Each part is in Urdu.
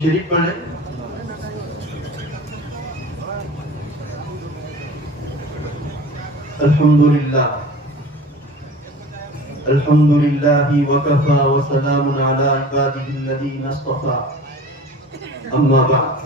شریف پڑھیں. الحمدللہ وکفى وسلام علی عباده الذین اصطفى. اما بعد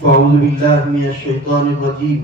فاعوذ باللہ من الشیطان الرجیم.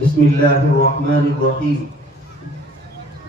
بسم اللہ الرحمن الرحیم.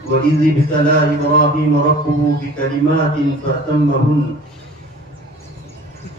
وَإِذِ ابْتَلَى إِبْرَاهِيمَ رَبُّهُ بِكَلِمَاتٍ فَأَتَمَّهُنَّ.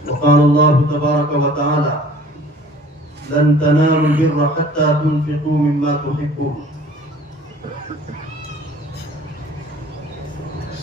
وقال الله تبارك وتعالى لن تنالوا البر حتى تنفقوا مما تحبون.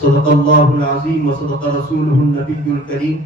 صدق الله العظيم وصدق رسوله النبي الكريم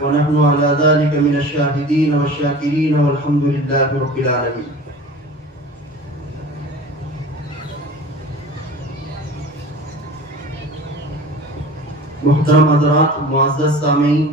ونحن على ذلك من الشاهدين والشاكرين والحمد لله رب العالمين. محترم حضرات، معزز سامعین،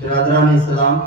برادران اسلام،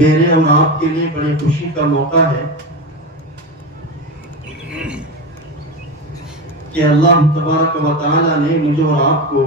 میرے اور آپ کے لیے بڑی خوشی کا موقع ہے کہ اللہ تبارک و تعالی نے مجھے اور آپ کو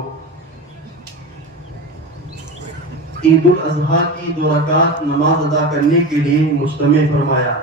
عید الاضحیٰ کی 2 رکعت نماز ادا کرنے کے لیے مجتمع فرمایا،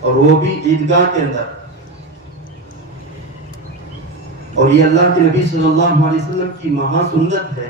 اور وہ بھی عیدگاہ کے اندر. اور یہ اللہ کے نبی صلی اللہ علیہ وسلم کی مہا سنت ہے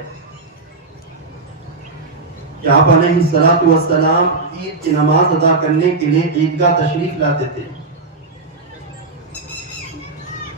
کہ آپ علیہ السلام عید کی نماز ادا کرنے کے لیے عیدگاہ تشریف لاتے تھے.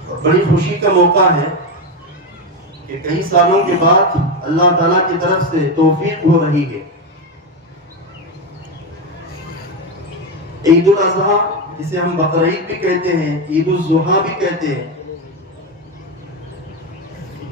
اور بڑی خوشی کا موقع ہے کہ کئی سالوں کے بعد اللہ تعالیٰ کی طرف سے توفیق ہو رہی ہے. عید الاضحیٰ جسے ہم بقرعید بھی کہتے ہیں، عید الضحیٰ بھی کہتے ہیں.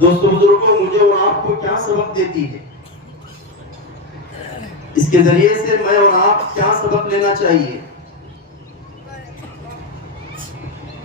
دوستو بزرگوں، مجھے اور آپ کو کیا سبق دیتی ہے؟ اس کے ذریعے سے میں اور آپ کیا سبق لینا چاہیے؟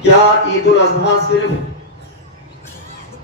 کیا عید الاضحیٰ صرف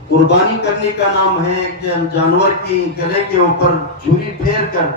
قربانی کرنے کا نام ہے کہ جانور کی گلے کے اوپر چھری پھیر کر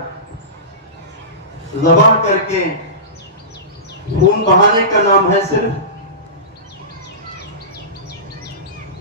ذبح کر کے خون بہانے کا نام ہے صرف؟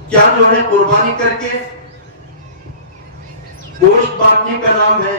کیا جو ہے قربانی کر کے گوشت بانٹنے کا نام ہے؟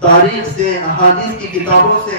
تاریخ سے، احادیث کی کتابوں سے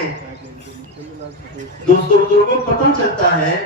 دوستوں بزرگوں پتہ چلتا ہے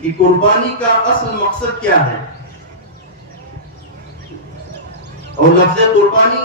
کہ قربانی کا اصل مقصد کیا ہے. اور لفظ قربانی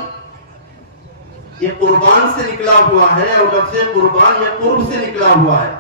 یہ قربان سے نکلا ہوا ہے، اور لفظ قربان یہ قرب سے نکلا ہوا ہے،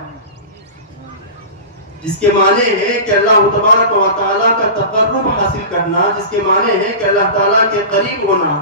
جس کے معنی ہے کہ اللہ تبارک و تعالیٰ کا تقرب حاصل کرنا، جس کے معنی ہے کہ اللہ تعالیٰ کے قریب ہونا،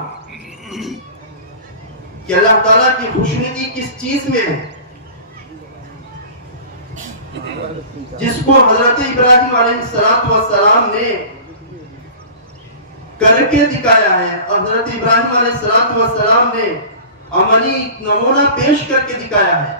کہ اللہ تعالیٰ کی خوشنودی کس چیز میں ہے، جس کو حضرت ابراہیم علیہ السلام نے کر کے دکھایا ہے. حضرت ابراہیم علیہ السلام نے عملی نمونہ پیش کر کے دکھایا ہے.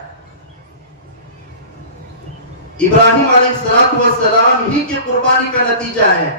ابراہیم علیہ السلام ہی کی قربانی کا نتیجہ ہے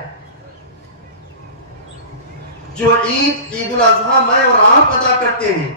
جو عید الاضحیٰ میں اور آپ ادا کرتے ہیں.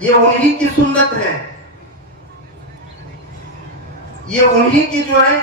یہ انہی کی سنت ہے، یہ انہی کی جو ہے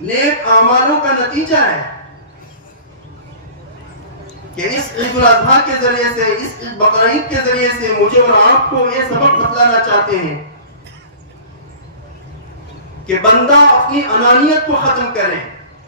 نیک اعمالوں کا نتیجہ ہے کہ اس عید الاضحیٰ کے ذریعے سے، اس بقرعید کے ذریعے سے مجھے اور آپ کو یہ سبق بتلانا چاہتے ہیں کہ بندہ اپنی انانیت کو ختم کرے،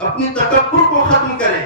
اپنی تکبر کو ختم کرے،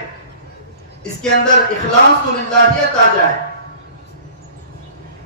اس کے اندر اخلاص و للہیت آ جائے،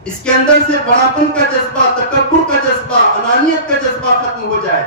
اس کے اندر سے بڑاپن کا جذبہ، تکبر کا جذبہ، انانیت کا جذبہ ختم ہو جائے.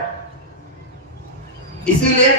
اسی لیے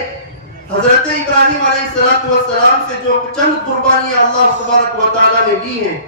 حضرت ابراہیم علیہ السلام سے جو چند قربانیاں اللہ تبارک و تعالیٰ نے دی ہیں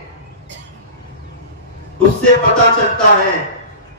اس سے پتہ چلتا ہے،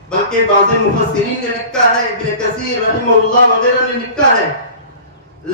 بلکہ بعض مفسرین نے لکھا ہے، ابن کثیر رحمہ اللہ وغیرہ نے لکھا ہے،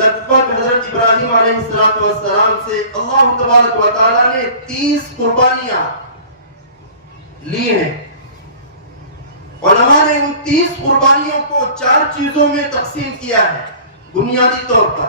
لگ بھگ حضرت ابراہیم علیہ السلام سے اللہ تبارک و تعالیٰ نے 30 قربانیاں لی ہیں. علماء نے ان 30 قربانیوں کو 4 چیزوں میں تقسیم کیا ہے بنیادی طور پر،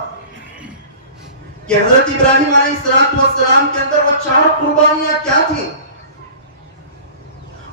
کہ حضرت ابراہیم علیہ السلام کے اندر وہ 4 قربانیاں کیا تھیں.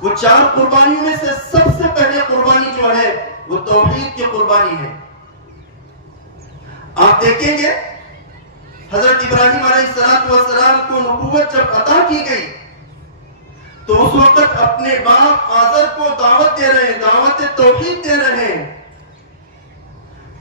وہ 4 قربانیوں میں سے سب سے پہلے قربانی جو ہے وہ توحید کی قربانی ہے۔ آپ دیکھیں گے حضرت ابراہیم علیہ السلام کو نبوت جب عطا کی گئی تو اس وقت اپنے باپ آزر کو دعوت دے رہے ہیں، دعوت توحید دے رہے ہیں۔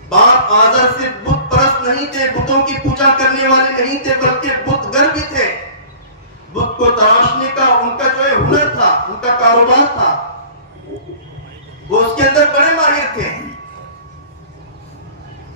باپ آزر صرف بت پرست نہیں تھے، بتوں کی پوجا کرنے والے نہیں تھے، بلکہ بت گر بھی تھے۔ بت کو تراشنے کا ان کا جو ہے ہنر تھا، ان کا کاروبار تھا، وہ اس کے اندر بڑے ماہر تھے۔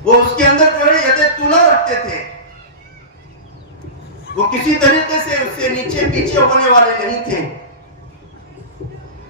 وہ اس کے اندر جو ہے یدِ طولا رکھتے تھے، وہ کسی طریقے سے اس سے نیچے پیچھے ہونے والے نہیں تھے۔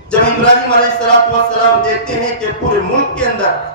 جب ابراہیم علیہ السلام دیکھتے ہیں کہ پورے ملک کے اندر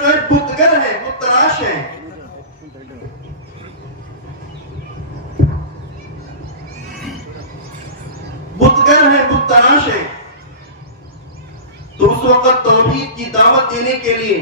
جو ہے بت گر ہے، بت تراش ہے، بت گر ہے، بت تراش ہے، تو اس وقت توحید کی دعوت دینے کے لیے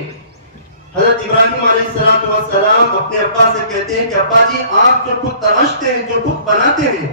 حضرت ابراہیم علیہ السلام اپنے ابا سے کہتے ہیں کہ ابا جی آپ جو بت تراشتے ہیں، جو بت بناتے ہیں،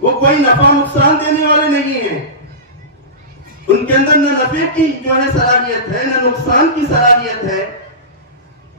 وہ کوئی نفع نقصان دینے والے نہیں ہیں۔ ان کے اندر نہ نفع کی جو ہے صلاحیت ہے، نہ نقصان کی صلاحیت ہے،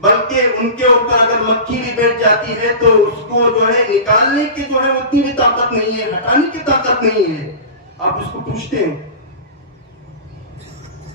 بلکہ ان کے اوپر اگر مکھی بھی بیٹھ جاتی ہے تو اس کو جو ہے نکالنے کی جو ہے اتنی بھی طاقت نہیں ہے، ہٹانے کی طاقت نہیں ہے۔ آپ اس کو پوچھتے ہیں۔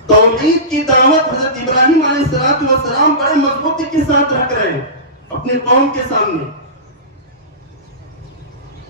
توحید کی دعوت حضرت ابراہیم علیہ السلام بڑے مضبوطی کے ساتھ رکھ رہے ہیں اپنی قوم کے سامنے،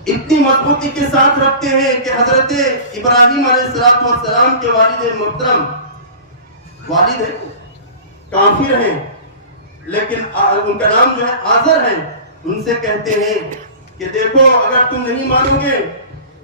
اتنی مضبوطی کے ساتھ رکھتے ہیں کہ حضرت ابراہیم علیہ السلام کے والد محترم، والد ہے کافر ہیں لیکن ان کا نام جو ہے آزر ہے، ان سے کہتے ہیں کہ دیکھو اگر تم نہیں مانو گے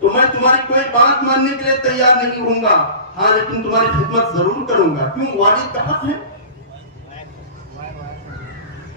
تو میں تمہاری کوئی بات ماننے کے لیے تیار نہیں ہوں گا، ہاں لیکن تمہاری خدمت ضرور کروں گا۔ کیوں؟ والد کا حق ہے۔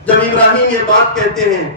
جب ابراہیم یہ بات کہتے ہیں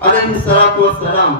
علیہ السلام،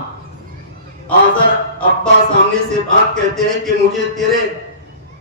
آزر ابا سامنے سے بات کہتے ہیں کہ مجھے تیرے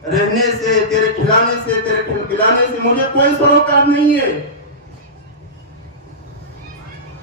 رہنے سے، تیرے کھلانے سے، تیرے پلانے سے مجھے کوئی سروکار نہیں ہے،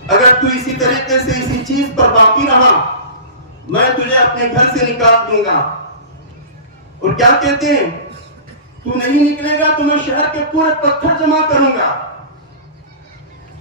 اگر تو اسی طریقے سے اسی چیز پر باقی رہا میں تجھے اپنے گھر سے نکال دوں گا۔ اور کیا کہتے ہیں؟ تو نہیں نکلے گا تو میں شہر کے پورے پتھر جمع کروں گا،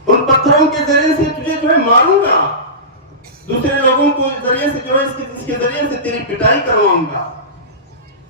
ان پتھروں کے ذریعے سے تجھے جو ہے ماروں گا، دوسرے لوگوں کو ذریعے سے جو ہے اس کے ذریعے سے تیری پٹائی کرواؤں گا۔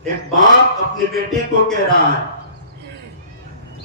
ایک باپ اپنے بیٹے کو کہہ رہا ہے،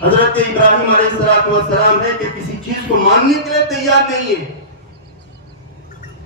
حضرت ابراہیم علیہ السلام ہے کہ کسی چیز کو ماننے کے لیے تیار نہیں ہے۔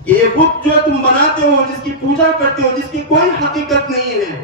یہ بت جو تم بناتے ہو، جس کی پوجا کرتے ہو، جس کی کوئی حقیقت نہیں ہے،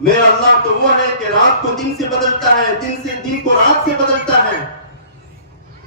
میرا اللہ تو وہ ہے کہ رات کو دن سے بدلتا ہے، دن کو رات سے بدلتا ہے،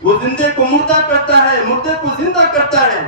وہ زندے کو مردہ کرتا ہے، مردے کو زندہ کرتا ہے۔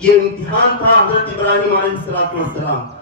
یہ امتحان تھا حضرت ابراہیم علیہ السلام۔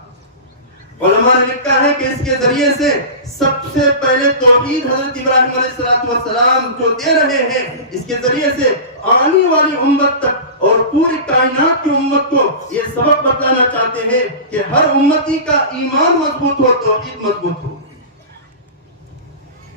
علماء نے لکھا ہے کہ اس کے ذریعے سے سب سے پہلے توحید حضرت ابراہیم علیہ السلام جو دے رہے ہیں، اس کے ذریعے سے آنے والی امت تک اور پوری کائنات کی امت کو یہ سبق بتانا چاہتے ہیں کہ ہر امتی کا ایمان مضبوط ہو، توحید مضبوط ہو۔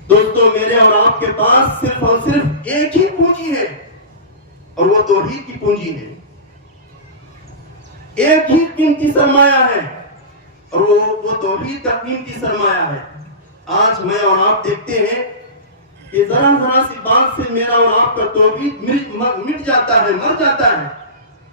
دوستو میرے اور آپ کے پاس صرف اور صرف ایک ہی پونجی ہے اور وہ توحید کی پونجی ہے، ایک ہی قیمتی سرمایہ ہے اور وہ توحید کا قیمتی سرمایہ ہے۔ آج میں اور آپ دیکھتے ہیں کہ ذرا سی بات سے میرا اور آپ کا توحید مٹ جاتا ہے، مر جاتا ہے،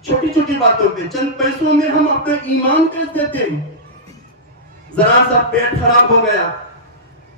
چھوٹی چھوٹی باتوں پہ، چند پیسوں میں ہم اپنا ایمان بیچ دیتے ہیں۔ ذرا سا پیٹ خراب ہو گیا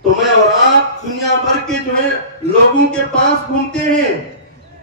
تو میں اور آپ دنیا بھر کے جو ہے لوگوں کے پاس گھومتے ہیں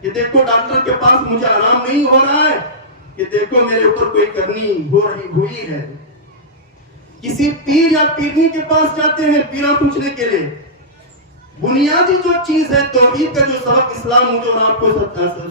کہ دیکھو ڈاکٹر کے پاس مجھے آرام نہیں ہو رہا ہے، کہ دیکھو میرے اوپر کوئی کرنی ہوئی ہے۔ کسی پیر یا پیرنی کے پاس جاتے ہیں پیرا پوچھنے کے لیے۔ بنیادی جو چیز ہے توحید کا، جو سبق اسلام مجھے اور آپ کو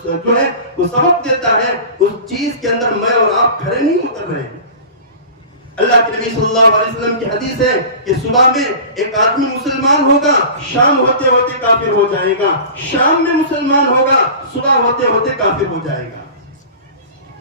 جو ہے وہ سبق دیتا ہے، اس چیز کے اندر میں اور آپ کھڑے نہیں اتر رہے ہیں۔ اللہ کے نبی صلی اللہ علیہ وسلم کی حدیث ہے کہ صبح میں ایک آدمی مسلمان ہوگا، شام ہوتے ہوتے کافر ہو جائے گا، شام میں مسلمان ہوگا، صبح ہوتے ہوتے کافر ہو جائے گا۔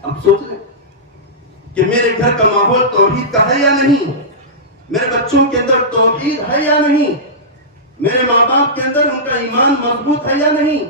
اب سوچ لیں کہ میرے گھر کا ماحول توحید کا ہے یا نہیں، میرے بچوں کے اندر توحید ہے یا نہیں، میرے ماں باپ کے اندر ان کا ایمان مضبوط ہے یا نہیں،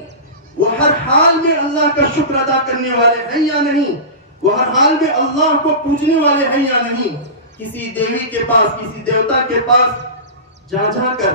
وہ ہر حال میں اللہ کا شکر ادا کرنے والے ہیں یا نہیں، وہ ہر حال میں اللہ کو پوجنے والے ہیں یا نہیں. کسی دیوی کے پاس، کسی دیوتا کے پاس جا کر،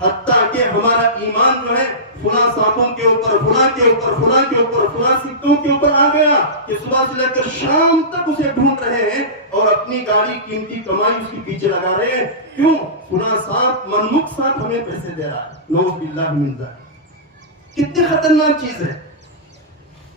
حتیٰ کہ ہمارا ایمان جو ہے فلاں سانپوں کے اوپر، فلاں کے اوپر، فلاں کے اوپر، فلاں سکوں کے اوپر آ گیا کہ صبح سے لے کر شام تک اسے ڈھونڈ رہے ہیں اور اپنی گاڑی قیمتی کمائی اس کے پیچھے لگا رہے ہیں. کیوں؟ فلاں سانپ، منمک سانپ ہمیں پیسے دے رہا ہے. نعوذ باللہ من ذالک. کتنی خطرناک چیز ہے.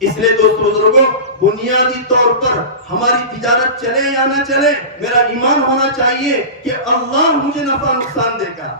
اس لیے دوستو بزرگوں، بنیادی طور پر ہماری تجارت چلے یا نہ چلے، میرا ایمان ہونا چاہیے کہ اللہ مجھے نفع نقصان دے گا.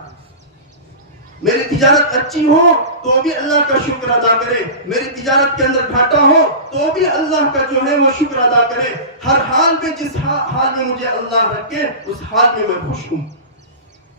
میری تجارت اچھی ہو تو بھی اللہ کا شکر ادا کرے، میری تجارت کے اندر گھاٹا ہو تو بھی اللہ کا جو ہے وہ شکر ادا کرے. ہر حال میں، جس حال میں مجھے اللہ رکھے اس حال میں میں خوش ہوں.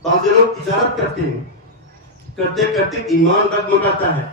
بعض لوگ تجارت کرتے ہیں، کرتے کرتے ایمان ڈگمگاتا ہے.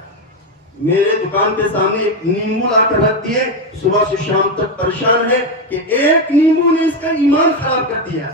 میرے دکان کے سامنے ایک نیمبو لا کر رکھ دیے، صبح سے شام تک پریشان ہے کہ ایک نیمبو نے اس کا ایمان خراب کر دیا،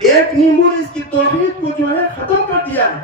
ایک نیمبو نے اس کی توحید کو جو ہے ختم کر دیا ہے.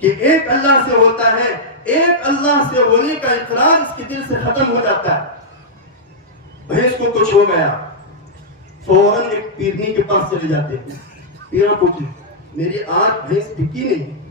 کہ ایک اللہ سے ہوتا ہے، ایک اللہ سے ہونے کا اقرار اس کے دل سے ختم ہو جاتا ہے. بھینس کو کچھ ہو گیا، فوراً ایک پیرنی کے پاس چلے جاتے ہیں. پیرا پوچھے میری آج بھینس بکی نہیں.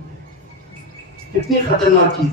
کتنی خطرناک چیز.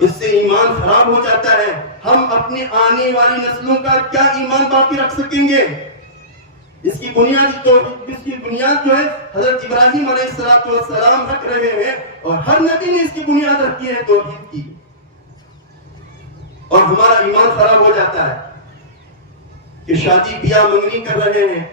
اس سے ایمان خراب ہو جاتا ہے. ہم اپنی آنے والی نسلوں کا کیا ایمان باقی رکھ سکیں گے؟ اس کی بنیاد جو ہے حضرت ابراہیم علیہ السلام رکھ رہے ہیں، اور ہر نبی نے اس کی بنیاد رکھی ہے توحید کی. اور ہمارا ایمان خراب ہو جاتا ہے کہ شادی بیاہ منگنی کر رہے ہیں،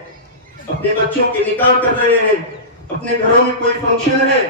اپنے بچوں کے نکاح کر رہے ہیں، اپنے گھروں میں کوئی فنکشن ہے،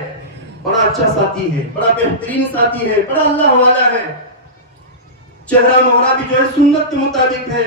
بڑا اچھا ساتھی ہے، بڑا بہترین ساتھی ہے، بڑا اللہ والا ہے، چہرہ مہرہ بھی جو ہے سنت کے مطابق ہے،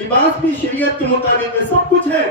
لباس بھی شریعت کے مطابق ہے، سب کچھ ہے.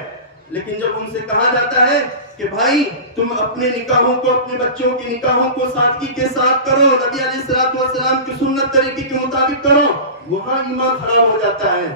لیکن جب ان سے کہا جاتا ہے کہ بھائی تم اپنے نکاحوں کو، اپنے بچوں کے نکاحوں کو سادگی کے ساتھ کرو، نبی علیہ السلام کی سنت طریقے کے مطابق کرو، وہاں ایمان خراب ہو جاتا ہے،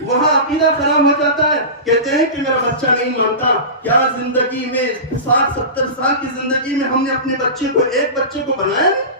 وہاں عقیدہ خراب ہو جاتا ہے. کہتے ہیں کہ میرا بچہ نہیں مانتا. کیا زندگی میں 60-70 سال کی زندگی میں ہم نے اپنے بچے کو، ایک بچے کو بنایا نہیں؟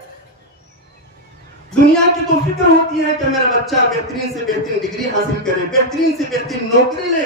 دنیا کی تو فکر ہوتی ہے کہ میرا بچہ بہترین سے بہترین ڈگری حاصل کرے، بہترین سے بہترین نوکری لے،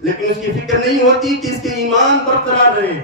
لیکن اس کی فکر نہیں ہوتی کہ اس کے ایمان برقرار رہے.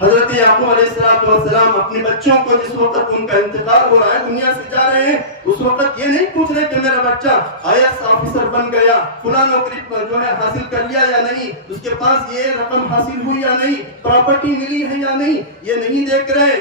حضرت یعقوب علیہ السلام اپنے بچوں کو جس وقت ان کا انتقال ہو رہا ہے، دنیا سے جا رہے ہیں، اس وقت یہ نہیں پوچھ رہے کہ میرا بچہ IAS آفیسر بن گیا، فلاں نوکری جو ہے حاصل کر لیا یا نہیں، اس کے پاس یہ رقم حاصل ہوئی یا نہیں، پراپرٹی ملی ہے یا نہیں، یہ نہیں دیکھ رہے.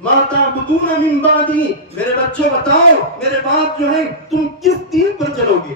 ما تعبدون من بعدی، میرے بچوں بتاؤ میرے باپ جو ہے تم کس دین پر چلو گے؟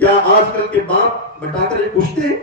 کیا آج کل کے باپ بتا کر یہ پوچھتے ہیں؟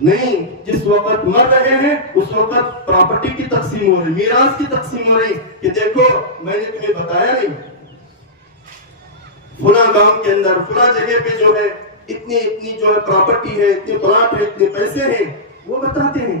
نہیں. جس وقت مر رہے ہیں اس وقت پراپرٹی کی تقسیم ہو رہی، میراث کی تقسیم ہو رہی کہ دیکھو میں نے تمہیں بتایا نہیں، فلاں گاؤں کے اندر فلاں جگہ پہ جو ہے اتنی جو ہے پراپرٹی ہے، اتنے پلاٹ ہے، اتنے پیسے ہیں، وہ بتاتے ہیں.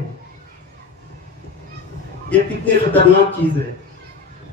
یہ کتنی خطرناک چیز ہے.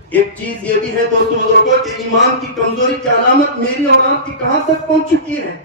ایک چیز یہ بھی ہے دوستو بزرگوں کہ ایمان کی کمزوری کی علامت میری اور آپ کی کہاں تک پہنچ چکی ہے.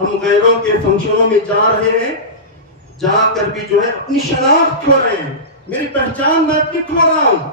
ہم غیروں کے فنکشنوں میں جا رہے ہیں، جا کر بھی جو ہے اپنی شناخت کھو رہے ہیں، میری پہچان میں اپنی کھو رہا ہوں.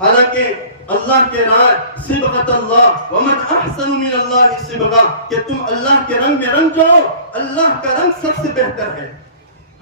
حالانکہ اللہ کے رائے صبغۃ اللہ ومن احسن من اللہ صبغہ، کہ تم اللہ کے رنگ میں رنگ جاؤ، اللہ کا رنگ سب سے بہتر ہے.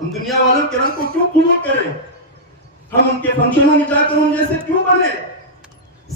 ہم دنیا والوں کے رنگ کو کیوں قبول کریں؟ ہم ان کے فنکشنوں میں جا کر ان جیسے کیوں بنے؟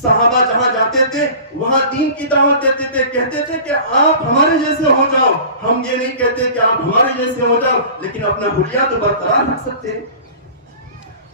صحابہ جہاں جاتے تھے وہاں دین کی دعوت دیتے تھے، کہتے تھے کہ آپ ہمارے جیسے ہو جاؤ. ہم یہ نہیں کہتے کہ آپ ہمارے جیسے ہو جاؤ، لیکن اپنا حلیہ تو برقرار رکھ سکتے ہیں،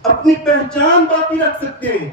اپنی پہچان باقی رکھ سکتے ہیں،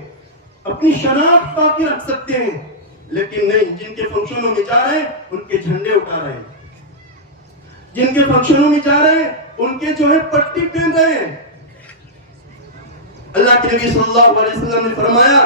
اپنی شناخت باقی رکھ سکتے ہیں. لیکن نہیں، جن کے فنکشنوں میں جا رہے ہیں ان کے جھنڈے اٹھا رہے ہیں، جن کے فنکشنوں میں جا رہے ہیں ان کے جو ہے پٹی پہن رہے ہیں. اللہ کے نبی صلی اللہ علیہ وسلم نے فرمایا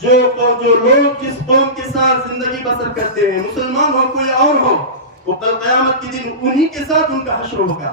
جو لوگ جس قوم کے ساتھ زندگی بسر کرتے ہیں، مسلمان ہو کوئی اور ہو، وہ کل قیامت کے دن انہی کے ساتھ ان کا حشر ہوگا.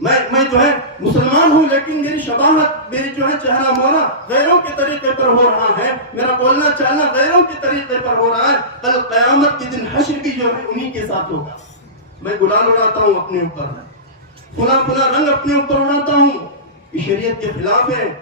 میں جو ہے مسلمان ہوں لیکن میری شباہت، میری جو ہے چہرہ مورا غیروں کے طریقے پر ہو رہا ہے، میرا بولنا چالنا غیروں کے طریقے پر ہو رہا ہے، کل قیامت کے دن حشر بھی جو ہے انہی کے ساتھ ہوگا. میں گلال اڑاتا ہوں اپنے اوپر، فلاں رنگ اپنے اوپر اڑاتا ہوں، یہ شریعت کے خلاف ہے.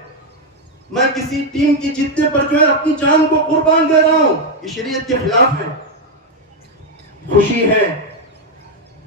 میں کسی ٹیم کی جیتنے پر جو ہے اپنی جان کو قربان دے رہا ہوں، یہ شریعت کے خلاف ہے۔ خوشی ہے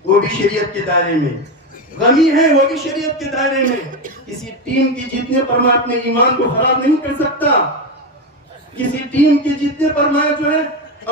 وہ بھی شریعت کے دائرے میں، غمی ہے وہ بھی شریعت کے دائرے میں۔ کسی ٹیم کی جیتنے پر میں اپنے ایمان کو خراب نہیں کر سکتا، کسی ٹیم کی جیتنے پر میں جو ہے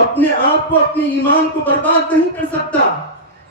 اپنے آپ کو، اپنے ایمان کو برباد نہیں کر سکتا۔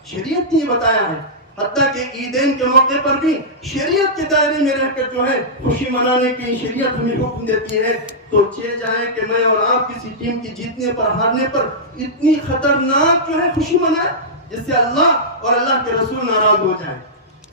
شریعت نے یہ بتایا ہے، حتیٰ کہ عیدین کے موقع پر بھی شریعت کے دائرے میں رہ کر جو ہے خوشی منانے کی شریعت ہمیں حکم دیتی ہے۔ تو چہ جائے کہ میں اور آپ کسی ٹیم کی جیتنے پر، ہارنے پر اتنی خطرناک جو ہے خوشی منائے جس سے اللہ اور اللہ کے رسول ناراض ہو جائیں۔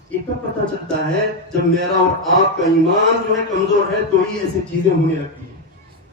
یہ کب پتہ چلتا ہے؟ جب میرا اور آپ کا ایمان جو ہے کمزور ہے تو ہی ایسی چیزیں ہونے لگتی ہیں۔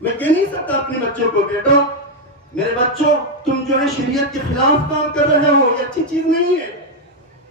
میں کہہ نہیں سکتا اپنے بچوں کو، بیٹو میرے بچوں تم جو ہے شریعت کے خلاف کام کر رہے ہو، یہ اچھی چیز نہیں ہے،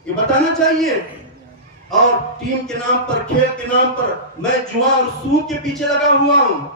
یہ بتانا چاہیے۔ اور ٹیم کے نام پر، کھیل کے نام پر میں جوا اور سود کے پیچھے لگا ہوا ہوں۔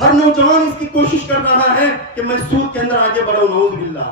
ہر نوجوان اس کی کوشش کر رہا ہے کہ میں سود کے اندر آگے بڑھوں، نعوذ باللہ۔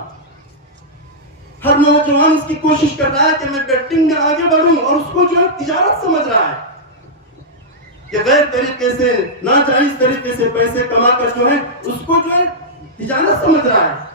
ہر نوجوان اس کی کوشش کر رہا ہے کہ میں بیٹنگ میں آگے بڑھوں، اور اس کو جو ہے تجارت سمجھ رہا ہے کہ غیر طریقے سے، ناجائز طریقے سے پیسے کما کر جو ہے اس کو جو ہے تجارت سمجھ رہا ہے،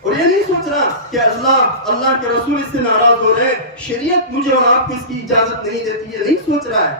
اور یہ نہیں سوچ رہا کہ اللہ کے رسول اس سے ناراض ہو رہے ہیں، شریعت مجھے اور آپ کو اس کی اجازت نہیں دیتی، یہ نہیں سوچ رہا ہے۔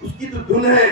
اس کی تو دھن ہے۔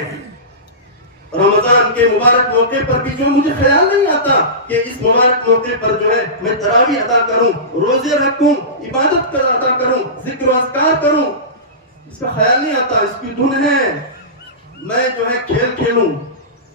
رمضان کے مبارک موقع پر بھی جو مجھے خیال نہیں آتا کہ اس مبارک موقع پر جو ہے میں تراویح ادا کروں، روزے رکھوں، عبادت ادا کروں، ذکر و اذکار کروں، اس کا خیال نہیں آتا۔ اس کی دھن ہے میں جو ہے کھیل کھیلوں۔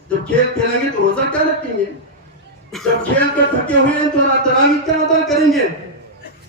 جب کھیل کھیلیں گے تو روزہ کیا رکھیں گے؟ جب کھیل کر تھکے ہوئے ہیں تو تراویح کیا ادا کریں گے؟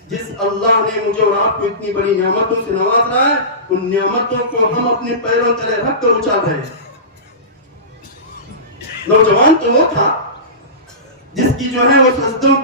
جس اللہ نے مجھے اور آپ کو اتنی بڑی نعمتوں سے نواز رہا ہے، ان نعمتوں کو ہم اپنے پیروں تلے رکھ کر اچھال رہے ہیں۔ نوجوان تو وہ تھا جس کی جو ہے وہ سجدوں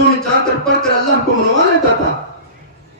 میں جا کر پڑھ کر اللہ کو منوا لیتا تھا،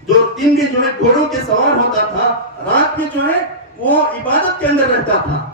جو دن میں جو ہے گھوڑوں کے سوار ہوتا تھا، رات میں جو ہے وہ عبادت کے اندر رہتا تھا۔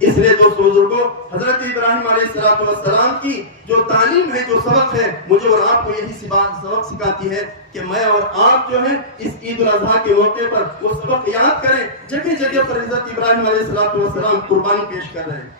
اس لیے دوستو بزرگوں، حضرت ابراہیم علیہ السلام کی جو تعلیم ہے، جو سبق ہے، مجھے اور آپ کو یہی سبق سکھاتی ہے کہ میں اور آپ جو ہے اس عید الاضحیٰ کے موقع پر وہ سبق یاد کریں۔ جگہ جگہ پر حضرت ابراہیم علیہ السلام قربانی پیش کر رہے ہیں۔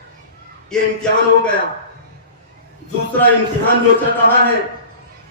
یہ امتحان ہو گیا۔ دوسرا امتحان جو چل رہا ہے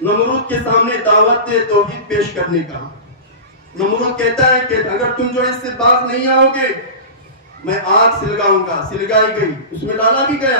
نمرود کے سامنے دعوت توحید پیش کرنے کا۔ نمرود کہتا ہے کہ اگر تم جو اس سے باز نہیں آؤ گے میں آگ سلگاؤں گا۔ سلگائی گئی، اس میں ڈالا بھی گیا۔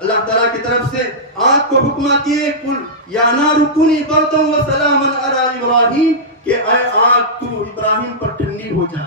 اللہ تعالیٰ کی طرف سے آگ کو حکم آتی ہے، قل یا نار کونی بردا وسلاما علی ابراہیم، کہ اے آگ تو ابراہیم پر ٹھنڈی ہو جا۔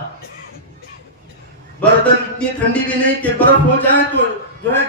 بردن اتنی ٹھنڈی بھی نہیں کہ برف ہو جائے تو جو ہے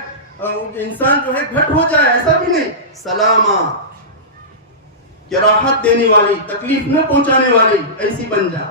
انسان جو ہے گھٹ ہو جائے، ایسا بھی نہیں، سلاما کہ راحت دینے والی، تکلیف نہ پہنچانے والی، ایسی بن جا۔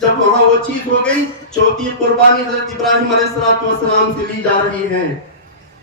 جب وہاں وہ چیز ہو گئی، چوتھی قربانی حضرت ابراہیم علیہ السلام سے لی جا رہی ہے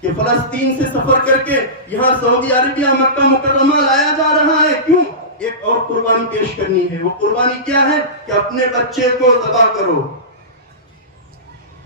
کہ فلسطین سے سفر کر کے یہاں سعودی عربیہ مکہ مکرمہ لایا جا رہا ہے۔ کیوں؟ ایک اور قربانی پیش کرنی ہے۔ وہ قربانی کیا ہے کہ اپنے بچے کو ذبح کرو،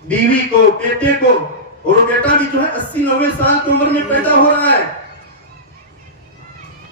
بیوی کو، بیٹے کو، اور وہ بیٹا بھی جو ہے 80-90 سال کی عمر میں پیدا ہو رہا ہے۔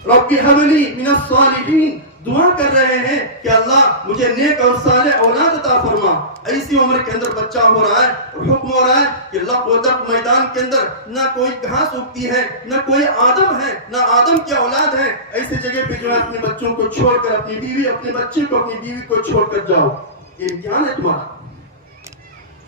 رب ہب لی من الصالحین، دعا کر رہے ہیں کہ اللہ مجھے نیک اور صالح اولاد عطا فرما۔ ایسی عمر کے اندر بچہ ہو رہا ہے اور حکم ہو رہا ہے کہ لق و دق میدان کے اندر نہ کوئی گھاس اگتی ہے، نہ کوئی آدم ہے، نہ آدم کی اولاد ہے۔ ایسی جگہ پہ جو ہے اپنے بچوں کو چھوڑ کر، اپنی بیوی، اپنے بچے کو، اپنی بیوی کو چھوڑ کر جاؤ۔ یہ امتحان ہے تمہارا۔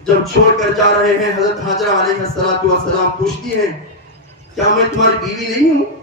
جب چھوڑ کر جا رہے ہیں، حضرت حاجرہ علیہ السلام پوچھتی ہیں کیا میں تمہاری بیوی نہیں ہوں؟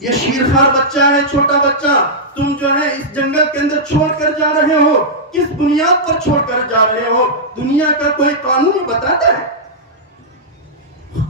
یہ شیرخوار بچہ ہے، چھوٹا بچہ، تم جو ہے اس جنگل کے اندر چھوڑ کر جا رہے ہو، کس بنیاد پر چھوڑ کر جا رہے ہو؟ دنیا کا کوئی قانون بتاتا ہے؟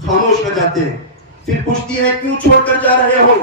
خاموش ہو جاتے ہیں۔ پھر پوچھتی ہے کیوں چھوڑ کر جا رہے ہو؟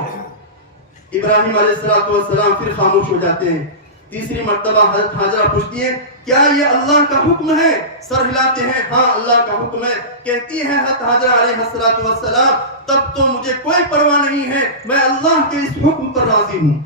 ابراہیم علیہ السلام پھر خاموش ہو جاتے ہیں۔ تیسری مرتبہ حضرت حاجرہ پوچھتی ہے کیا یہ اللہ کا حکم ہے؟ سر ہلاتے ہیں، ہاں اللہ کا حکم ہے۔ کہتی ہے حضرت حاجرہ علیہ السلام تب تو مجھے کوئی پرواہ نہیں ہے، میں اللہ کے اس حکم پر راضی ہوں۔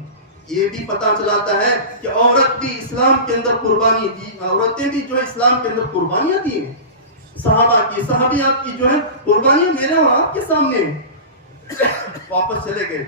یہ بھی پتہ چلاتا ہے کہ عورت بھی اسلام کے اندر قربانی دی، عورتیں بھی جو ہے اسلام کے اندر قربانیاں دی ہیں۔ صحابہ کی، صحابیات کی جو ہے قربانیاں میرے اور آپ کے سامنے ہیں۔ واپس چلے گئے۔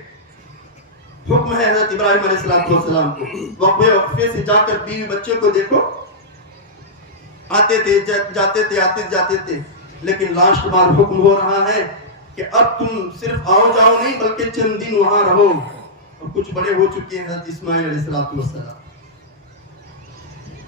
حکم ہے حضرت ابراہیم علیہ السلام کو وقفے سے جا کر بیوی بچے کو دیکھو۔ آتے تھے جاتے تھے آتے جاتے تھے، لیکن لاسٹ بار حکم ہو رہا ہے کہ اب تم صرف آؤ جاؤ نہیں بلکہ چند دن وہاں رہو. اور کچھ بڑے ہو چکے ہیں حضرت اسماعیل علیہ السلام.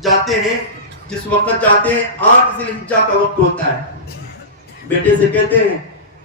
جاتے ہیں، جس وقت جاتے ہیں 8 ذی الحجہ کا وقت ہوتا ہے. بیٹے سے کہتے ہیں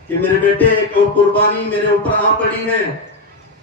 کہ میرے بیٹے ایک اور قربانی میرے اوپر آ پڑی ہے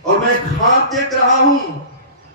اور میں خواب دیکھ رہا ہوں.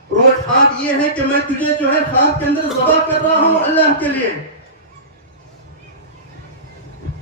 اور وہ خواب یہ ہے کہ میں تجھے جو ہے خواب کے اندر ذبح کر رہا ہوں اللہ کے لیے.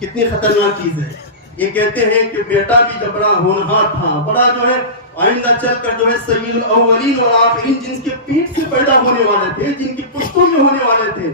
کتنی خطرناک چیز ہے. یہ کہتے ہیں کہ بیٹا بھی جب بڑا ہونہار تھا، بڑا جو ہے آئندہ چل کر جو ہے سید الاولین اور آخرین جن کے پیٹ سے پیدا ہونے والے تھے، جن کی پشتوں میں ہونے والے تھے،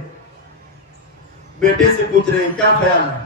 بیٹے سے پوچھ رہے ہیں کیا خیال ہے.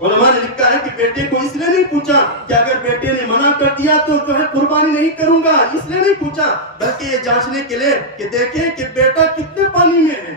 علماء نے لکھا ہے کہ بیٹے کو اس لیے نہیں پوچھا کہ اگر بیٹے نے منع کر دیا تو جو ہے قربانی نہیں کروں گا، اس لیے نہیں پوچھا، بلکہ یہ جانچنے کے لیے کہ دیکھیں کہ بیٹا کتنے پانی میں ہے.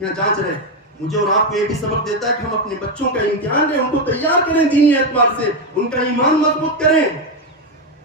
یہاں جانچ رہے. مجھے اور آپ کو یہ بھی سبق دیتا ہے کہ ہم اپنے بچوں کا امتحان لیں، ان کو تیار کریں دینی اعتبار سے، ان کا ایمان مضبوط کریں.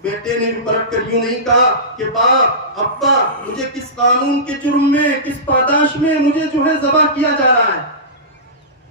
بیٹے نے بھی پلٹ کر یوں نہیں کہا کہ باپ ابا مجھے کس قانون کے جرم میں، کس پاداش میں مجھے جو ہے ذبح کیا جا رہا ہے.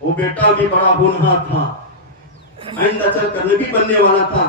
وہ بیٹا بھی بڑا ہونہار تھا، آئندہ چل کر نبی بننے والا تھا.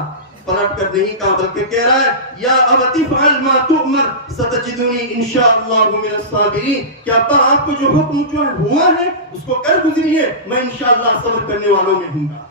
پلٹ کر نہیں کہا بلکہ کہہ رہا ہے یا ابتی فعل ما تؤمر ستجدنی انشاءاللہ من الصابرین. کہ ابا آپ کو جو حکم جو ہوا ہے اس کو کر گزریے، میں انشاءاللہ صبر کرنے والوں میں ہوں گا.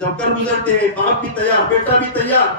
جب کر گزرتے ہیں باپ بھی تیار، بیٹا بھی تیار.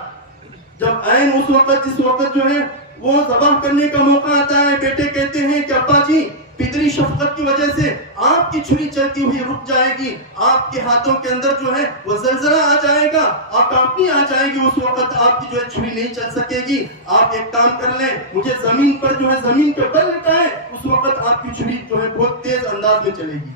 جب عین اس وقت جس وقت جو ہے وہ ذبح کرنے کا موقع آتا ہے، بیٹے کہتے ہیں کہ ابا جی پدری شفقت کی وجہ سے آپ کی چھری چلتی ہوئی رک جائے گی، آپ کے ہاتھوں کے اندر جو ہے وہ زلزلہ آ جائے گا، آپ کانپنی آ جائے گی، اس وقت آپ کی جو ہے چھری نہیں چل سکے گی. آپ ایک کام کر لیں، مجھے زمین پر جو ہے زمین پہ بل لٹائیں، اس وقت آپ کی چھری جو ہے بہت تیز انداز میں چلے گی.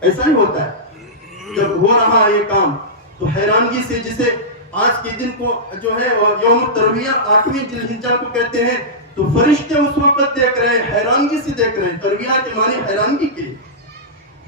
ایسا ہی ہوتا ہے. جب ہو رہا یہ کام تو حیرانگی سے، جسے آج کے دن کو جو ہے یوم الترویہ 8ویں ذی الحجہ کو کہتے ہیں، تو فرشتے اس وقت دیکھ رہے ہیں، حیرانگی سے دیکھ رہے ہیں. ترویہ کے معنی حیرانگی کے،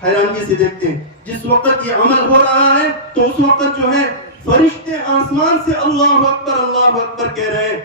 حیرانگی سے دیکھتے ہیں. جس وقت یہ عمل ہو رہا ہے تو اس وقت جو ہے فرشتے آسمان سے اللہ اکبر کہہ رہے ہیں.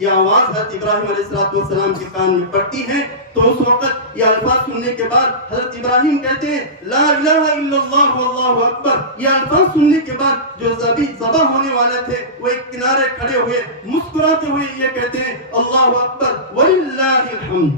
یہ آواز حضرت ابراہیم علیہ السلام کے کان میں پڑتی ہے. تو اس وقت یہ الفاظ سننے کے بعد حضرت ابراہیم کہتے ہیں لا الہ الا اللہ واللہ اکبر. یہ الفاظ سننے کے بعد جو ذبح ہونے والے تھے وہ ایک کنارے کھڑے ہوئے مسکراتے ہوئے یہ کہتے ہیں اللہ اکبر وللہ الحمد.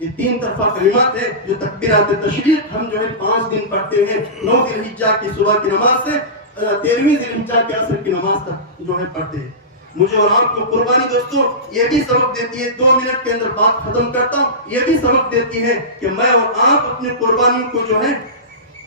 یہ 3 طرفہ کلمات ہیں جو تکبیرات تشریق ہم جو ہے 5 دن پڑھتے ہیں. 9 ذی الحجہ کی صبح کی نماز سے 13ویں ذی الحجہ کے عصر کی نماز تک جو ہے پڑھتے ہیں. مجھے اور آپ کو قربانی دوستو یہ بھی سبق دیتی ہے، 2 منٹ کے اندر بات ختم کرتا ہوں، یہ بھی سبق دیتی ہے کہ میں اور آپ اپنے قربانی کو جو ہے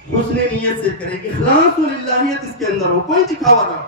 حسن نیت سے کریں، اخلاص و للہیت اس کے اندر ہو، کوئی دکھاوا نہ.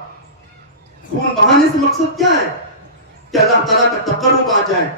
خون بہانے سے مقصد کیا ہے کہ اللہ تعالیٰ کا تقرب آ جائے،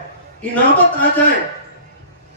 انابت آ جائے.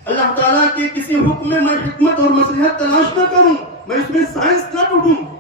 اللہ تعالیٰ کے کسی حکم میں میں حکمت اور مصلحت تلاش نہ کروں، میں اس میں سائنس نہ ڈھونڈوں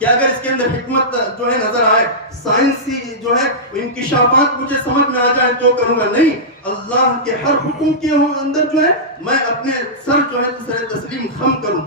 کہ اگر اس کے اندر حکمت جو ہے نظر آئے، سائنسی جو ہے انکشافات مجھے سمجھ میں آ جائے تو کروں گا. نہیں، اللہ کے ہر حکم کے اندر جو ہے میں اپنے سر جو ہے سر تسلیم خم کروں.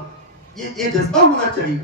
یہ جذبہ ہونا چاہیے،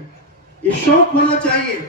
یہ شوق ہونا چاہیے.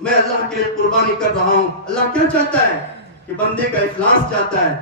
میں اللہ کے لیے قربانی کر رہا ہوں. اللہ کیا چاہتا ہے کہ بندے کا اخلاص چاہتا ہے.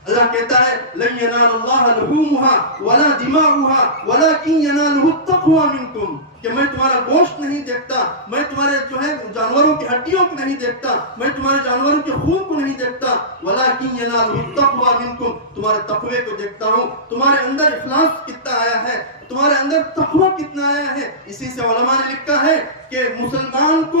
اللہ کہتا ہے لن ينال الله لحومها ولا دماؤها ولكن يناله التقوى منكم. کہ میں تمہارا گوشت نہیں دیکھتا، میں تمہارے جو ہے جانوروں کی ہڈیوں کو نہیں دیکھتا، میں تمہارے جانوروں کے خون کو نہیں دیکھتا، وَلَكِنْ يَنَالُهُ التَّقْوَى مِنْكُمْ. تمہارے تقوی کو دیکھتا ہوں، تمہارے اندر اخلاص کتنا آیا ہے، تمہارے اندر تقوی کتنا آیا ہے. اسی سے علماء نے لکھا ہے کہ مسلمان کو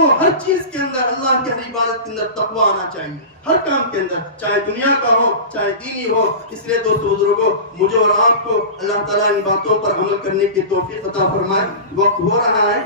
ہر چیز کے اندر اللہ کی ہر عبادت کے اندر تقوی آنا چاہیے، ہر کام کے اندر، چاہے دنیا کا ہو چاہے دینی ہو. اس لیے دوستو بزرگوں، مجھے اور آپ کو اللہ تعالیٰ ان باتوں پر عمل کرنے کی توفیق عطا فرمائے. وقت ہو رہا ہے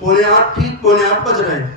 7:45، ٹھیک 7:45 بج رہے ہیں.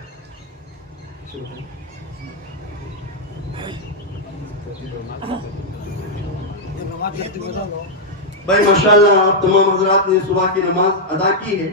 بھائی ماشاءاللہ آپ تمام حضرات نے صبح کی نماز ادا کی ہے.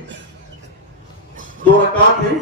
2 رکعت ہیں،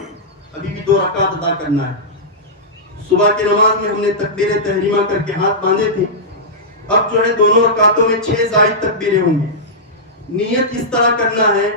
ابھی بھی 2 رکعت ادا کرنا ہے. صبح کی نماز میں ہم نے تکبیر تحریمہ کر کے ہاتھ باندھے تھے. اب جو ہے دونوں رکعتوں میں 6 زائد تکبیریں ہوں گی. نیت اس طرح کرنا ہے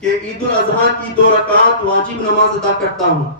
کہ عید الاضحیٰ کی 2 رکعت واجب نماز ادا کرتا ہوں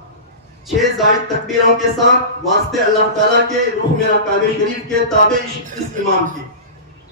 6 زائد تکبیروں کے ساتھ، واسطے اللہ تعالیٰ کے، رخ میرا کعبہ شریف کے، تابع اس امام کے.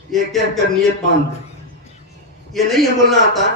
یہ کہہ کر نیت باندھ دیں. یہ نہیں ہے بولنا آتا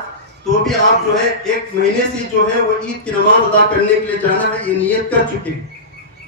تو بھی آپ جو ہے ایک مہینے سے جو ہے وہ عید کی نماز ادا کرنے کے لیے جانا ہے یہ نیت کر چکے ہیں،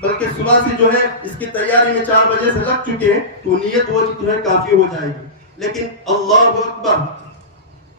بلکہ صبح سے جو ہے اس کی تیاری میں 4 بجے سے لگ چکے ہیں تو نیت وہ جو ہے کافی ہو جائے گی. لیکن اللہ اکبر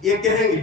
یہ کہیں گے،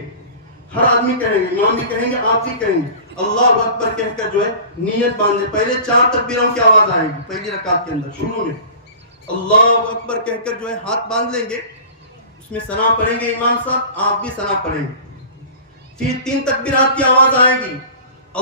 ہر آدمی کہیں گے، امام بھی کہیں گے، آپ بھی کہیں گے، اللہ اکبر کہہ کر جو ہے نیت باندھے. پہلے 4 تکبیروں کی آواز آئے گی پہلی رکعت کے اندر شروع میں، اللہ اکبر کہہ کر جو ہے ہاتھ باندھ لیں گے، اس میں ثنا پڑھیں گے امام صاحب، آپ بھی ثنا پڑھیں گے. پھر 3 تکبیرات کی آواز آئے گی،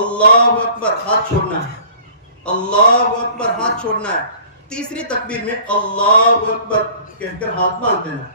اللہ اکبر ہاتھ چھوڑنا ہے، اللہ اکبر ہاتھ چھوڑنا ہے. تیسری تکبیر میں اللہ اکبر کہہ کر ہاتھ باندھ دینا ہے.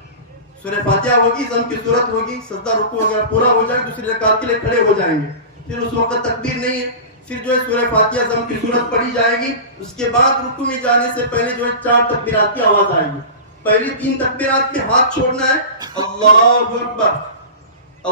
سورہ فاتحہ ہوگی، ضم کی صورت ہوگی، سجدہ رکوع وغیرہ پورا ہو جائے دوسری رکعت کے لیے کھڑے ہو جائیں گے. پھر اس وقت تکبیر نہیں ہے، پھر جو ہے سورہ فاتحہ ضم کی صورت پڑھی جائے گی. اس کے بعد رکوع میں جانے سے پہلے جو ہے 4 تکبیرات کی آواز آئے گی. پہلی 3 تکبیرات میں ہاتھ چھوڑنا ہے، اللہ اکبر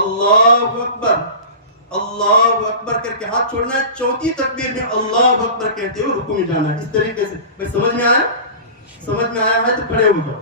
اللہ اکبر اللہ اکبر کر کے ہاتھ چھوڑنا ہے. چوتھی تکبیر میں اللہ اکبر کہتے ہوئے رکوع میں جانا ہے. اس طریقے سے بھائی سمجھ میں آیا؟ سمجھ میں آیا ہے تو کھڑے ہو جاؤ.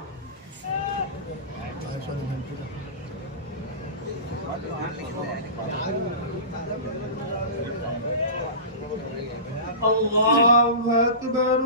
اللہ اکبر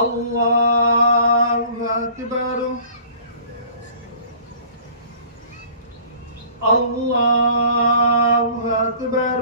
اللہ اکبر اللہ اکبر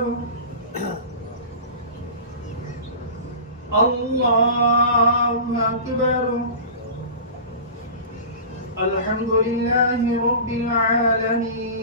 اللہ اکبر. الحمد لله رب العالمين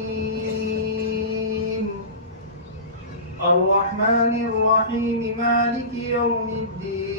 الرحمن الرحيم مالك يوم الدين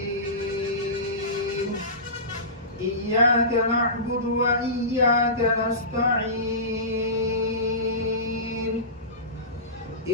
إياك نعبد وإياك نستعين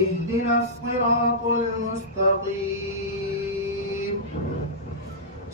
اهدنا الصراط المستقيم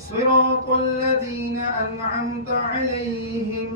صراط الذين أنعمت عليهم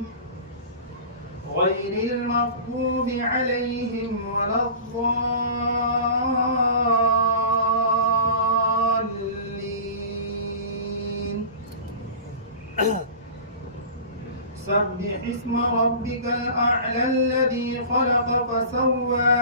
غير المغضوب عليهم ولا الضالين. سبح اسم ربك الأعلى الذي خلق فسوى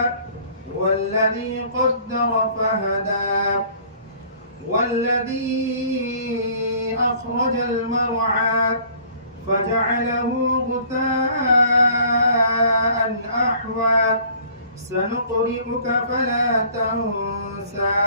والذي قدر فهدى والذي أخرج المرعى فجعله غثاء أحوى سنقرئك فلا تنسى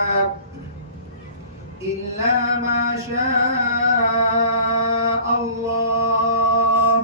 إلا ما شاء الله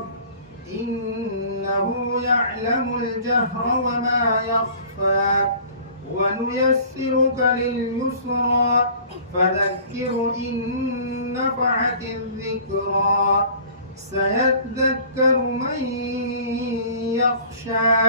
إنه يعلم الجهر وما يخفى ونيسرك لليسرى فذكر إن نفعت الذكرى سيذكر من يخشى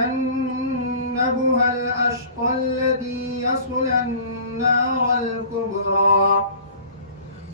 ويتجنبها الأشقى الذي يصلى النار الكبرى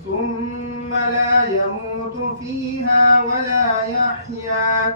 ثم لا يموت فيها ولا يحيا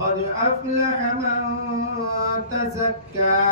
قد أفلح من تزكى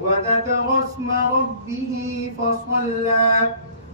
وذكر اسم ربه فصلى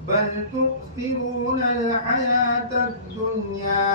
بل تؤثرون الحياة الدنيا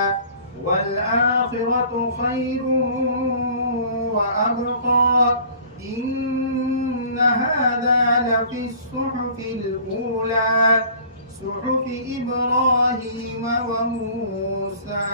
والآخرة خير وأبقى إن هذا لفي الصحف الأولى صحف إبراهيم وموسى.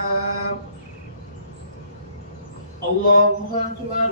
الله أكبر.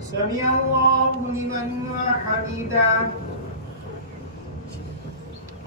سمع الله لمن حمده.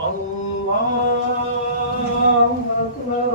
الله أكبر.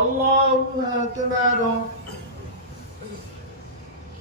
الله أكبر.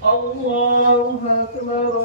الله أكبر.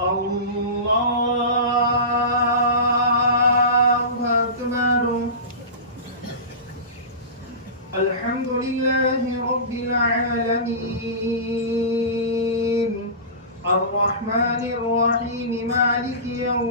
الله أكبر.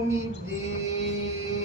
يوم الدين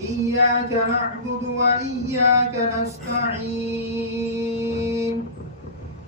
إياك نعبد وإياك نستعين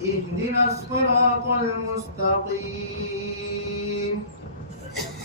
اهدنا الصراط المستقيم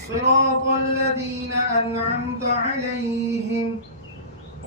صراط الذين أنعمت عليهم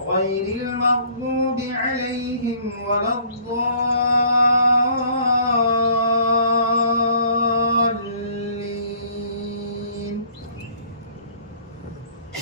غير المغضوب عليهم ولا الضالين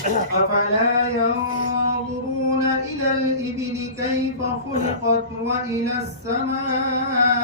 أفلا ينظرون إلى الإبل كيف خلقت وإلى السماء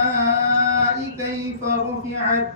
كيف رفعت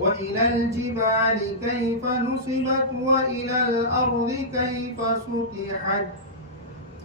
وإلى الجبال كيف نصبت وإلى الأرض كيف سطحت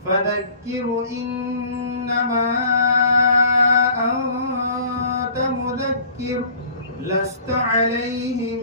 فذكر إنما أنت مذكر لست عليهم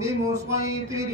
بمسيطر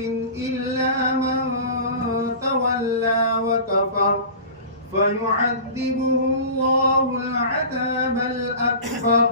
إلا من تولى وكفر فيعذبه الله العذاب الأكبر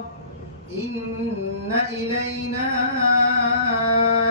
إن إلينا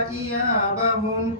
إيابهم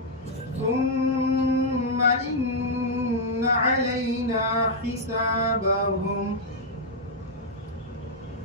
ثم إن علينا حسابهم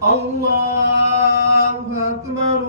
الله أكبر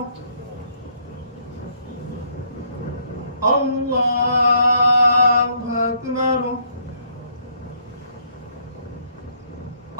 الله أكبر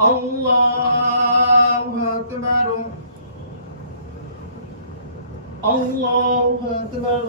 الله أكبر الله أكبر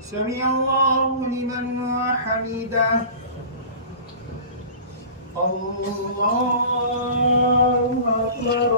سمع الله لمن حمده الله أكبر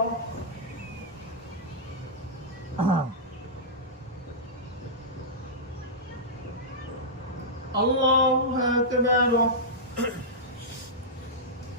الله أكبر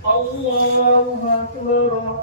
الله أكبر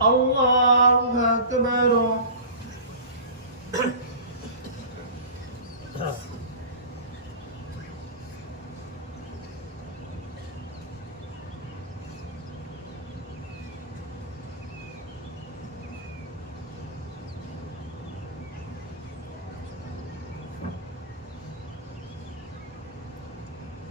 الله أكبر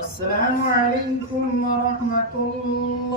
السلام عليكم ورحمة الله.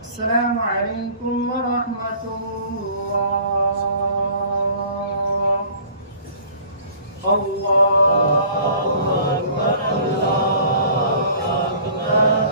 السلام عليكم ورحمة الله. الله أكبر الله أكبر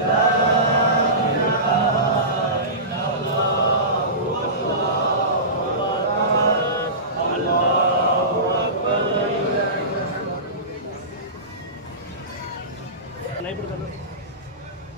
لا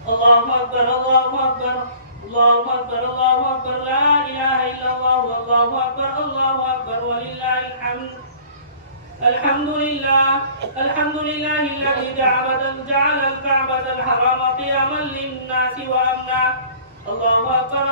الله أكبر الله أكبر الله أكبر الله أكبر لا إله إلا الله والله أكبر الله أكبر ولله الحمد. الحمد لله الذي جعل الكعبة الحرام قياما للناس وأمنا. الله أكبر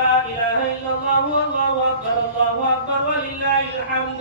لا إله إلا الله والله أكبر ولله الحمد.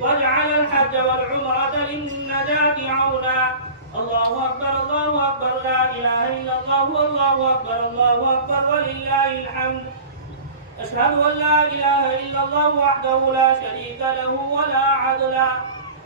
وجعل الحج والعمرة للنجاة عونا. الله أكبر لا إله إلا الله والله أكبر ولله الحمد. أشهد أن لا إله إلا الله وحده لا شريك له ولا عدل.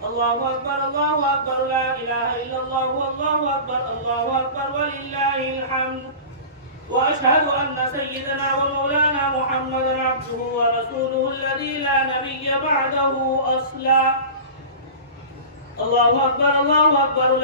الله أكبر لا إله إلا الله والله أكبر ولله الحمد. وأشهد أن سيدنا ومولانا محمدا عبده ورسوله الذي لا نبي بعده أصلا. الله أكبر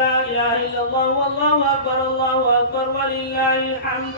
لا إله إلا الله والله أكبر ولله الحمد.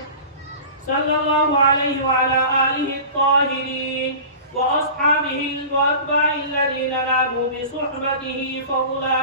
صلى الله عليه وعلى آله الطاهرين وأصحابه وأتباعه الذين نالوا بصحبته فضلا.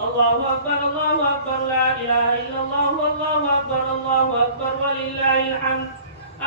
الله أكبر لا إله إلا الله والله أكبر ولله الحمد.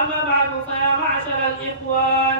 أما بعد فيا معشر الإخوان،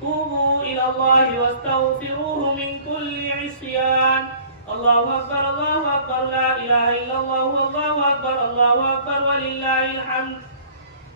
توبوا إلى الله واستغفروه من كل عصيان. الله أكبر الله أكبر لا إله إلا الله والله أكبر الله أكبر ولله الحمد.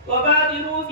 وبادروا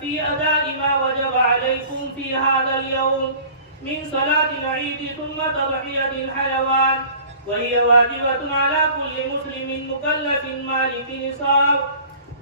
في أداء ما وجب عليكم في هذا اليوم من صلاة العيد ثم تضحية الحيوان، وهي واجبة على كل مسلم مكلف مالك نصاب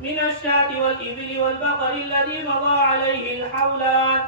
من الشاة والإبل والبقر الذي مضى عليه الحولان،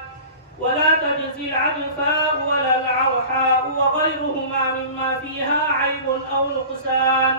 ولا تجزي العجفاء ولا العرحاء وغيرهما مما فيها عيب أو نقصان.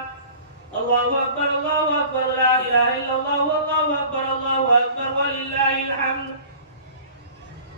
الله أكبر الله أكبر لا إله إلا الله والله أكبر الله أكبر ولله الحمد.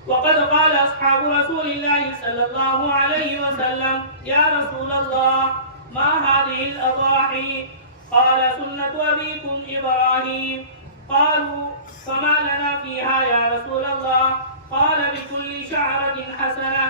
وقد قال أصحاب رسول الله صلى الله عليه وسلم: يا رسول الله ما هذه الأضاحي؟ قال: سنة أبيكم إبراهيم. قالوا: فما لنا فيها يا رسول الله؟ قال: بكل شعرة حسنة.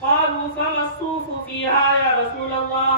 قالوا: فما الصوف فيها يا رسول الله؟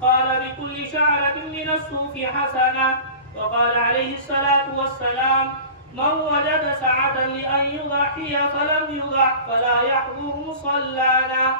قال: بكل شعرة من الصوف حسنة. وقال عليه الصلاة والسلام: من وجد سعة لأن يضحي فلم يضح فلا يحضر مصلانا.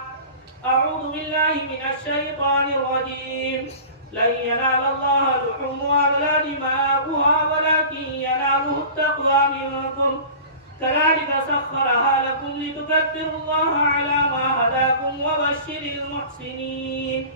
أعوذ بالله من الشيطان الرجيم. لن ينال الله لحومها ولا دماؤها ولكن يناله التقوى منكم. كذلك سخرها لكم لتكبروا الله على ما هداكم وبشر المحسنين.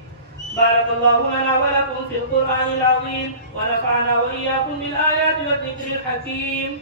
بارك الله لنا ولكم في القرآن العظيم ونفعنا وإياكم بالآيات والذكر الحكيم.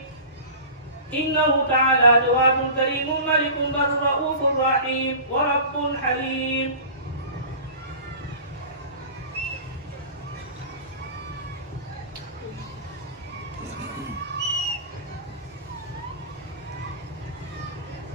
إنه تعالى جواد كريم ملك بر رؤوف رحيم ورب حليم.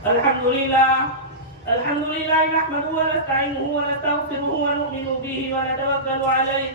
الحمد لله نحمده ونستعينه ونستغفره ونؤمن به ونتوكل عليه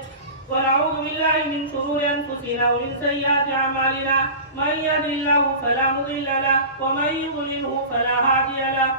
ونعوذ بالله من شرور أنفسنا ومن سيئات أعمالنا. من يهد الله فلا مضل له ومن يضلله فلا هادي له،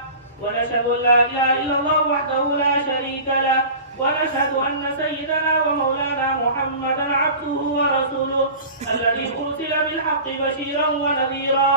ونشهد أن لا إله إلا الله وحده لا شريك له، ونشهد أن سيدنا ومولانا محمدا عبده ورسوله الذي أرسل بالحق بشيرا ونذيرا.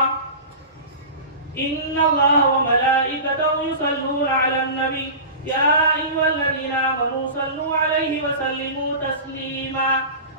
إن الله وملائكته يصلون على النبي يا أيها الذين آمنوا صلوا عليه وسلموا تسليما.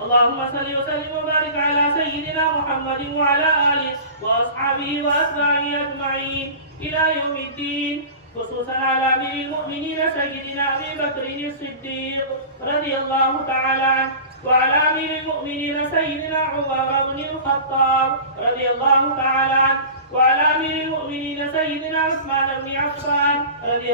اللهم صل وسلم وبارك على سيدنا محمد وعلى آله وأصحابه وأتباعه أجمعين إلى يوم الدين، خصوصا على أمير المؤمنين سيدنا أبي بكر الصديق رضي الله تعالى عنه، وعلى أمير المؤمنين سيدنا عمر بن الخطاب رضي الله تعالى عنه، وعلى أمير المؤمنين سيدنا عثمان بن عفان رضي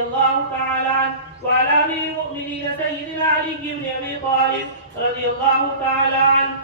الله تعالى عنه، وعلى أمير المؤمنين سيدنا علي بن أبي طالب رضي الله تعالى عنه،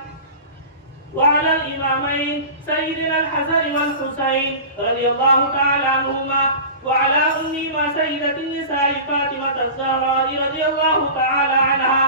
وعلى الإمامين سيدنا الحسن والحسين رضي الله تعالى عنهما، وعلى أمهما سيدة النساء فاطمة الزهراء رضي الله تعالى عنها،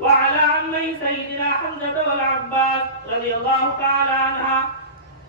وعلى عمي سيدنا حمزة والعباس رضي الله تعالى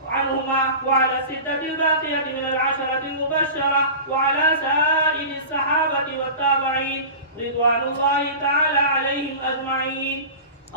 عنهما، وعلى الستة الباقية من العشرة المبشرة، وعلى سائر الصحابة والتابعين رضوان الله تعالى عليهم أجمعين.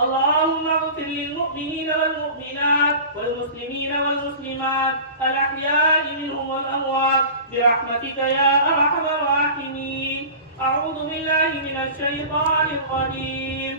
اللهم اغفر للمؤمنين والمؤمنات والمسلمين والمسلمات الأحياء منهم والأموات برحمتك يا أرحم الراحمين. أعوذ بالله من الشيطان الرجيم.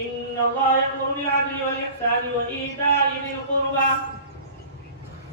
إن الله يأمر بالعدل والإحسان وإيتاء ذي القربى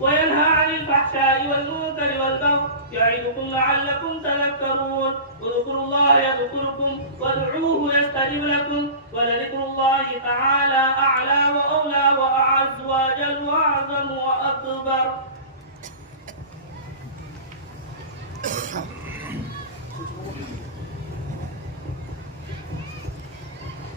وينهى عن الفحشاء والمنكر والبغي يعظكم لعلكم تذكرون. اذكروا الله يذكركم وادعوه يستجب لكم ولذكر الله تعالى أعلى وأولى وأعز وأجل وأعظم وأكبر.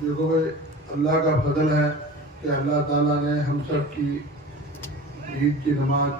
دیکھو بھائی، اللہ کا فضل ہے کہ اللہ تعالیٰ نے ہم سب کی عید کی نماز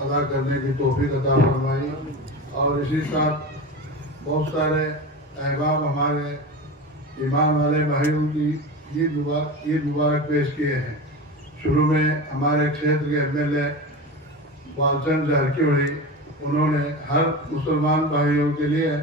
ادا کرنے کی توفیق عطا فرمائی، اور اسی ساتھ بہت سارے احباب ہمارے ایمان والے بھائیوں کی عید مبارک پیش کیے ہیں۔ شروع میں ہمارے چھیتر کے MLA والچند جھرکیوڑی، انہوں نے ہر مسلمان بھائیوں کے لیے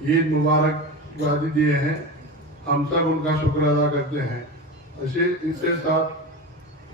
عید مبارک وعدے دیے ہیں، ہم سب ان کا شکر ادا کرتے ہیں۔ اس کے ساتھ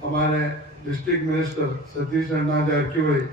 ہمارے ڈسٹرکٹ منسٹر ستیش رنا جارکیہولی،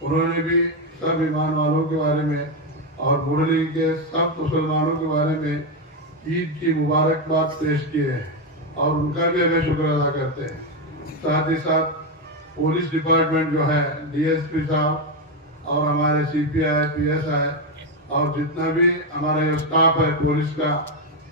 انہوں نے بھی سب ایمان والوں کے بارے میں اور مرلی کے سب مسلمانوں کے بارے میں عید کی مبارکباد پیش کی ہے اور ان کا بھی ہمیں شکر ادا کرتے ہیں۔ ساتھ ہی ساتھ پولیس ڈپارٹمنٹ جو ہے، ڈی ایس پی صاحب اور ہمارے سی پی آئی پی ایس آئی اور جتنا بھی ہمارا اسٹاف ہے پولیس کا،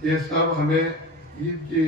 یہ سب ہمیں عید کی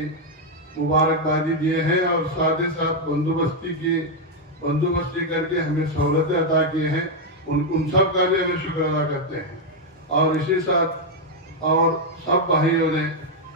مبارکبادی دیے ہیں اور ساتھ ہی ساتھ بندوبستی کر کے ہمیں سہولتیں عطا کی ہیں، ان سب کا بھی ہمیں شکر ادا کرتے ہیں۔ اور اسی ساتھ اور سب بھائیوں نے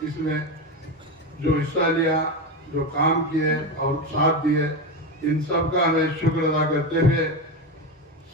اس میں جو حصہ لیا، جو کام کیے اور ساتھ دیے، ان سب کا ہمیں شکر ادا کرتے ہوئے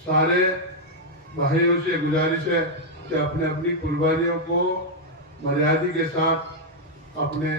سارے بھائیوں سے گزارش ہے کہ اپنے اپنی قربانیوں کو مریادی کے ساتھ اپنے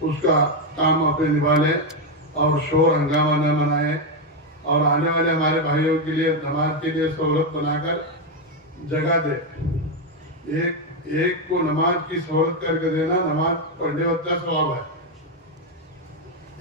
اس کا کام اپنے نبھا لیں اور شور ہنگامہ نہ منائیں، اور آنے والے ہمارے بھائیوں کے لیے نماز کے لیے سہولت بنا کر جگہ دے۔ ایک کو نماز کی سہولت کر کے دینا نماز پڑھنے وقت کا ثواب ہے۔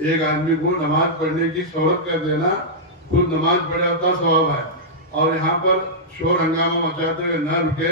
ایک آدمی کو نماز پڑھنے کی سہولت کر دینا خود نماز پڑھنے وقت کا ثواب ہے، اور یہاں پر شور ہنگامہ مچاتے ہوئے نہ رکے،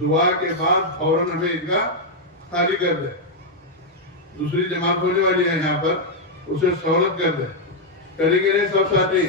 دعا کے بعد فوراً ہمیں عیدگاہ خالی کر دے۔ دوسری جماعت ہونے والی ہے یہاں پر، اسے سہولت کر دے، کریں گے نہیں سب ساتھی،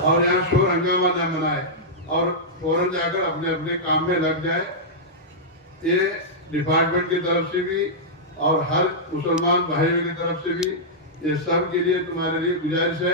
اور یہاں شور ہنگامہ نہ منائے اور فوراً جا کر اپنے اپنے کام میں لگ جائے۔ یہ ڈپارٹمنٹ کی طرف سے بھی اور ہر مسلمان بھائیوں کی طرف سے بھی یہ سب کے لیے تمہارے لیے گزارش ہے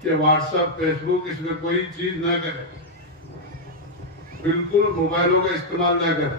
کہ واٹس ایپ، فیس بک اس میں کوئی چیز نہ کرے، بالکل موبائلوں کا استعمال نہ کرے۔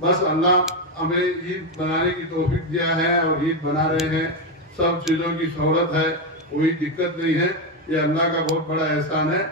بس اللہ ہمیں عید بنانے کی توفیق دیا ہے اور عید بنا رہے ہیں، سب چیزوں کی سہولت ہے، کوئی دقت نہیں ہے، یہ اللہ کا بہت بڑا احسان ہے،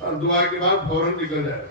اور دعا کے بعد فوراً نکل جائے۔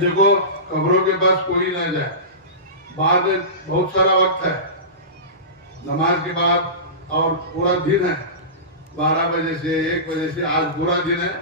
دیکھو قبروں کے پاس کوئی نہ جائے، بعد میں بہت سارا وقت ہے، نماز کے بعد اور پورا دن ہے، 12 بجے سے 1 بجے سے آج پورا دن ہے،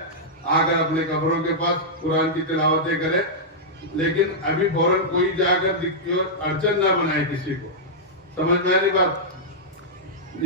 آ کر اپنے قبروں کے پاس قرآن کی تلاوتیں کرے، لیکن ابھی فوراً کوئی جا کر اڑچن نہ بنائے کسی کو۔ سمجھ میں آئی بات؟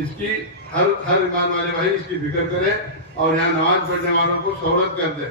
اس کی ہر ایمان والے بھائی اس کی فکر کرے اور یہاں نماز پڑھنے والوں کو سہولت کر دے،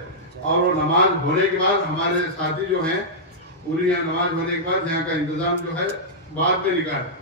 اور وہ نماز ہونے کے بعد ہمارے ساتھی جو ہیں پوری یہاں نماز ہونے کے بعد یہاں کا انتظام جو ہے بعد میں نکالیں،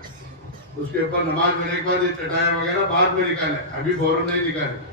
اس کے اوپر نماز ہونے کے بعد یہ چٹائیں وغیرہ بعد میں نکالیں، ابھی فوراً نہیں نکالیں۔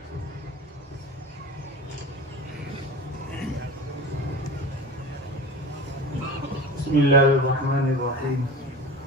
بسم اللہ الرحمن الرحیم،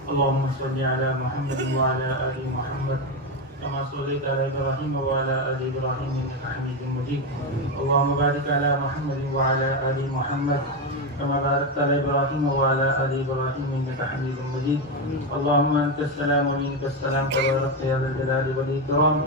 اللهم صل على محمد وعلى آل محمد كما صليت على إبراهيم وعلى آل إبراهيم إنك حميد مجيد، اللهم بارك على محمد وعلى آل محمد كما باركت على إبراهيم وعلى آل إبراهيم إنك حميد مجيد، اللهم أنت السلام ومنك السلام تبارك يا ذا الجلال والإكرام،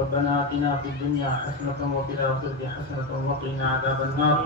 ربنا آتنا في الدنيا حسنة وفي الآخرة حسنة وقنا عذاب النار،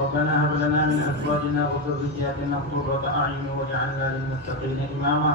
ربنا هب لنا من أزواجنا وذرياتنا قرة أعين واجعلنا للمتقين إماما،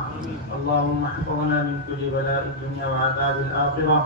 اللهم احفظنا من كل بلاء الدنيا وعذاب الآخرة،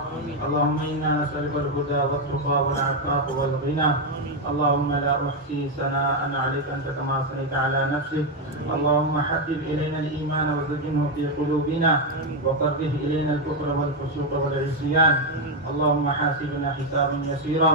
اللهم إنا نسألك الهدى والتقى والعفاف والغنى، اللهم لا أحصي ثناء عليك أنت كما أثنيت على نفسك، اللهم حبب إلينا الإيمان وزينه في قلوبنا وكره إلينا الكفر والفسوق والعصيان، اللهم حاسبنا حسابا يسيرا،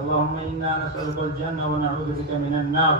اللهم إنا نسألك الجنة ونعوذ بك من النار،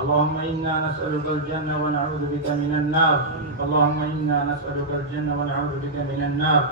اللهم إنا نسألك الجنة ونعوذ بك من النار، اللهم إنا نسألك الجنة ونعوذ بك من النار،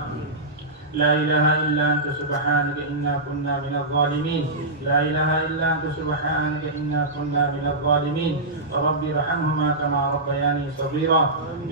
لا إله إلا أنت سبحانك إنا كنا من الظالمين، لا إله إلا أنت سبحانك إنا كنا من الظالمين، رب ارحمهما كما ربياني صغيرا،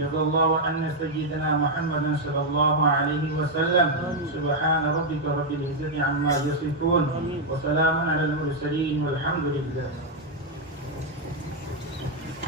رضي الله عن سيدنا محمد صلى الله عليه وسلم، سبحان ربك رب العزة عما يصفون وسلام على المرسلين والحمد لله.